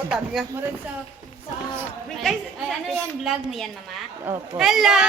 Utan nga. Guys, ano yan? Vlog mo yan, mama? Opo. Hello!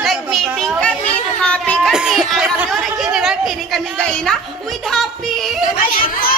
Nag-meeting kami. Happy kami. Alam nyo, nag-general kining kami gaina with happy. Ay, ako!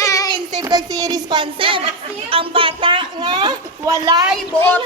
Defensive kag si responsive. Ang bata nga, walay, buot.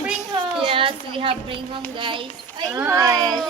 Bring home. Yes, we have bring home, guys. Yes.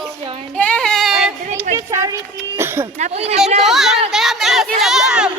Yeah! Thank you, Charity. Napoy na Ito vlog. ang TMSM!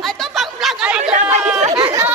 Ito pang vlog. Hello!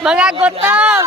Mga gutom!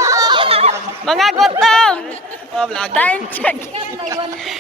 Mga gutom! Time check.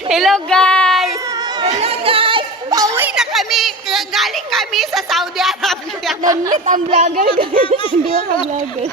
Hello, guys! Hello guys! Pauwi na kami! Galing kami sa Saudi Arabia. Nag-meet ang vlogger, guys. Hindi ako vlogger.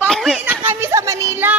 Pauwi na kami sa Manila.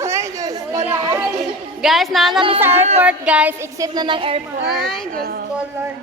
Ay, Diyos ko Lord. Guys, namin sa airport, guys. Exit na ng airport. Ay, Diyos ko Lord.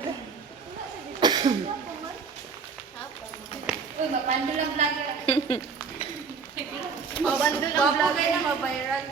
Uy, mapandol ang vlog. Mapandol ang vlog. Mapandol ang viral.